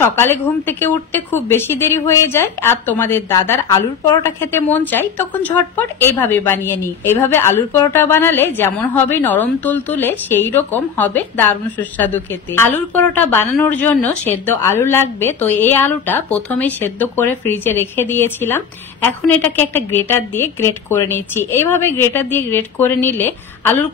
সকালে ঘুম থেকে উঠতে খুব বেশি দেরি হয়ে যায় আর তোমাদের দাদার আলুর পরোটা খেতে মন চাই, তখন ঝটপট এইভাবে বানিয়ে নি। এইভাবে আলুর পরোটা বানালে যেমন হবে নরম তুলতুলে, সেই রকম হবে দারুণ সুস্বাদু খেতে। আলুর পরোটা বানানোর জন্য সেদ্ধ আলু লাগবে। তো এই আলুটা প্রথমে সেদ্ধ করে ফ্রিজে রেখে দিয়েছিলাম। এখন এটাকে একটা গ্রেটার দিয়ে গ্রেট করে নিচ্ছি। এইভাবে গ্রেটার দিয়ে গ্রেট করে নিলে আলুর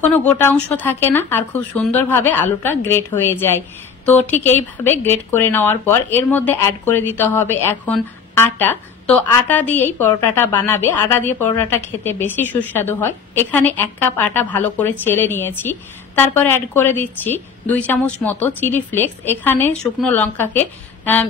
কোনো গোটা অংশ থাকে না আর খুব সুন্দরভাবে আলুটা গ্রেট হয়ে যায়। তো ঠিক এইভাবে গ্রেট করে নেওয়ার পর এর মধ্যে অ্যাড করে দিতে হবে এখন আটা। তো আটা দিয়েই পরোটাটা বানাবে, আটা দিয়ে পরোটাটা খেতে বেশি সুস্বাদু হয়। এখানে 1 কাপ আটা ভালো করে চেলে নিয়েছি। তারপর অ্যাড করে দিচ্ছি 2 চামচ মতো চিলি ফ্লেক্স। এখানে শুকনো লঙ্কাকে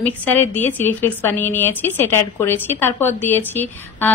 মিক্সারে দিয়ে চিলি ফ্লেক্স বানিয়ে নিয়েছি, সেটা অ্যাড করেছি। তারপর দিয়েছি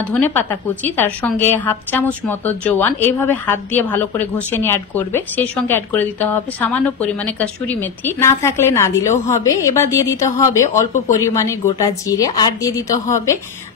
ধনে পাতা কুচি, তার সঙ্গে 1/2 চামচ মতো জোয়ান। এইভাবে হাত দিয়ে ভালো করে ঘষে নিয়ে অ্যাড করবে। সেই সঙ্গে অ্যাড করে দিতে হবে সামান্য পরিমাণে কাসুরি মেথি, না থাকলে না দিলেও হবে। এবার দিয়ে দিতে হবে অল্প পরিমাণে গোটা জিরে, আর দিয়ে দিতে হবে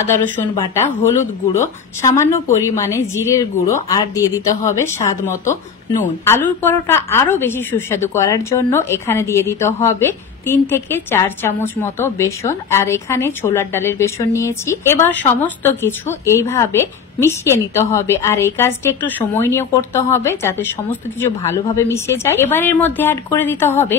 আদা রসুন বাটা, হলুদ গুঁড়ো, সামান্য পরিমাণে জিরের গুঁড়ো, আর দিয়ে দিতে হবে স্বাদ মতো নুন। আলুর পরোটা আরো বেশি সুস্বাদু করার জন্য এখানে দিয়ে দিতে হবে 3 থেকে 4 চামচ মতো বেসন, আর এখানে ছোলার ডালের বেসন নিয়েছি। এবার সমস্ত কিছু এইভাবে মিশিয়ে নিতে হবে, আর এই কাজটি একটু সময় নিয়ে করতে হবে যাতে সমস্ত কিছু ভালোভাবে মিশে যায়। এবার এর মধ্যে অ্যাড করে দিতে হবে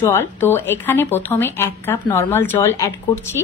জল। তো এখানে প্রথমে 1 কাপ নর্মাল জল অ্যাড করছি,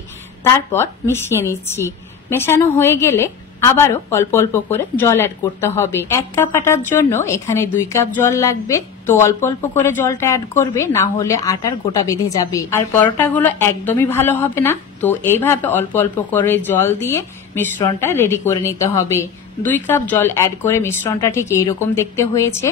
তারপর মিশিয়ে নিচ্ছি। মেশানো হয়ে গেলে আবারও অল্প অল্প করে জল অ্যাড করতে হবে। 1 কাপ আটার জন্য এখানে 2 কাপ জল লাগবে। তো অল্প অল্প করে জলটা অ্যাড করবে, না হলে আটার গোটা বেঁধে যাবে আর পরোটাগুলো একদমই ভালো হবে না। তো এইভাবে অল্প অল্প করে জল দিয়ে মিশ্রণটা রেডি করে নিতে হবে। 2 কাপ জল অ্যাড করে মিশ্রণটা ঠিক এইরকম দেখতে হয়েছে।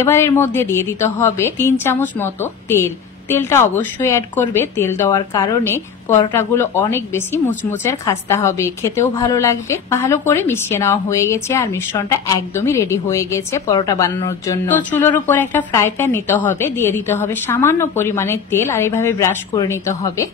এবার এর মধ্যে দিয়ে দিতে হবে 3 চামচ মতো তেল। তেলটা অবশ্যই অ্যাড করবে, তেল দেওয়ার কারণে পরোটাগুলো অনেক বেশি মুচমুচের খাস্তা হবে, খেতেও ভালো লাগবে। ভালো করে মিশিয়ে নেওয়া হয়ে গেছে আর মিশ্রণটা একদমই রেডি হয়ে গেছে পরোটা বানানোর জন্য। তো চুলোর উপর একটা ফ্রাই প্যান নিতে হবে, দিয়ে দিতে হবে সামান্য পরিমাণে তেল, আর এইভাবে ব্রাশ করে নিতে হবে।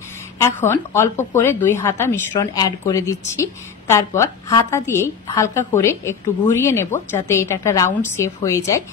এখন অল্প করে 2 হাতা মিশ্রণ অ্যাড করে দিচ্ছি। তারপর হাতা দিয়েই হালকা করে একটু ঘুরিয়ে নেব যাতে এটা একটা রাউন্ড শেপ হয়ে যায়।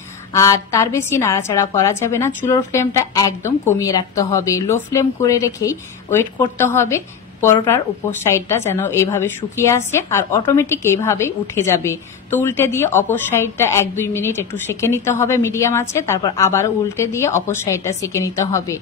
আর তার বেশি নাড়াচাড়া করা যাবে না, চুলোর ফ্লেমটা একদম কমিয়ে রাখতে হবে। লো ফ্লেম করে রেখেই ওয়েট করতে হবে পরোটার উপর সাইডটা যেন এইভাবে শুকিয়ে আসে আর অটোমেটিক এইভাবেই উঠে যাবে। তো উল্টে দিয়ে অপর সাইডটা 1-2 মিনিট একটু সেঁকে নিতে হবে মিডিয়াম আছে, তারপর আবারও উল্টে দিয়ে অপর সাইডটা সেঁকে নিতে হবে।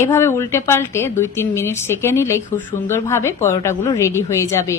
এইভাবে উল্টে পাল্টে 2-3 মিনিট সেঁকে নিলেই খুব সুন্দরভাবে পরোটাগুলো রেডি হয়ে যাবে।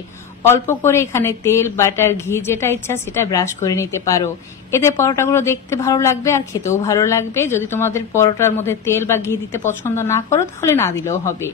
অল্প করে এখানে তেল, বাটার, ঘি যেটা ইচ্ছা সেটা ব্রাশ করে নিতে পারো। এতে পরোটাগুলো দেখতে ভালো লাগবে আর খেতেও ভালো লাগবে। যদি তোমাদের পরোটার মধ্যে তেল বা ঘি দিতে পছন্দ না করো তাহলে না দিলেও হবে।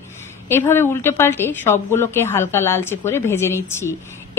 এইভাবে উল্টে পাল্টে সবগুলোকে হালকা লালচে করে ভেজে নিচ্ছি।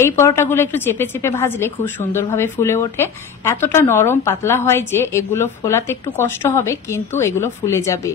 এই পরোটাগুলো একটু চেপে চেপে ভাজলে খুব সুন্দরভাবে ফুলে ওঠে। এতটা নরম পাতলা হয় যে এগুলো ফোলাতে একটু কষ্ট হবে, কিন্তু এগুলো ফুলে যাবে।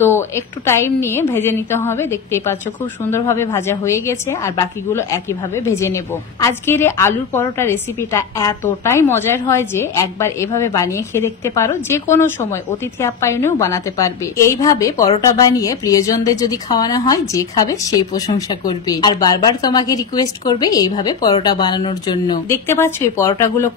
তো একটু টাইম নিয়ে ভেজে নিতে হবে। দেখতেই পাচ্ছ খুব সুন্দরভাবে ভাজা হয়ে গেছে, আর বাকিগুলো একইভাবে ভেজে নেব। আজকের এই আলুর পরোটা রেসিপিটা এতটাই মজার হয় যে একবার এভাবে বানিয়ে খেয়ে দেখতে পারো। যে কোনো সময় অতিথি আপ্যায়নেও বানাতে পারবে। এইভাবে পরোটা বানিয়ে প্রিয়জনদের যদি খাওয়ানো হয়, যে খাবে সেই প্রশংসা করবে আর বারবার তোমাকে রিকোয়েস্ট করবে এইভাবে পরোটা বানানোর জন্য। দেখতে পাচ্ছ এই পরোটাগুলো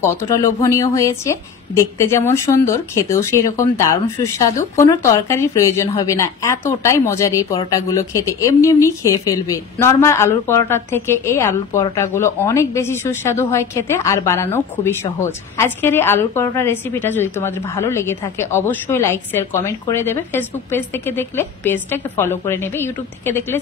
কতটা লোভনীয় হয়েছে। দেখতে যেমন সুন্দর, খেতেও সেই রকম দারুণ সুস্বাদু। কোনো তরকারির প্রয়োজন হবে না, এতটাই মজার এই পরোটাগুলো খেতে। এমনি এমনি খেয়ে ফেলবে। নর্মাল আলুর পরোটার থেকে এই আলুর পরোটাগুলো অনেক বেশি সুস্বাদু হয় খেতে, আর বানানো খুবই সহজ। আজকের এই আলুর পরোটা রেসিপিটা যদি তোমাদের ভালো লেগে থাকে অবশ্যই লাইক, শেয়ার, কমেন্ট করে দেবে। ফেসবুক পেজ থেকে দেখলে পেজটাকে ফলো করে নেবে, ইউটিউব থেকে দেখলে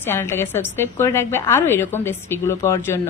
চ্যানেলটাকে সাবস্ক্রাইব করে রাখবে আরো এরকম রেসিপিগুলো পাওয়ার জন্য।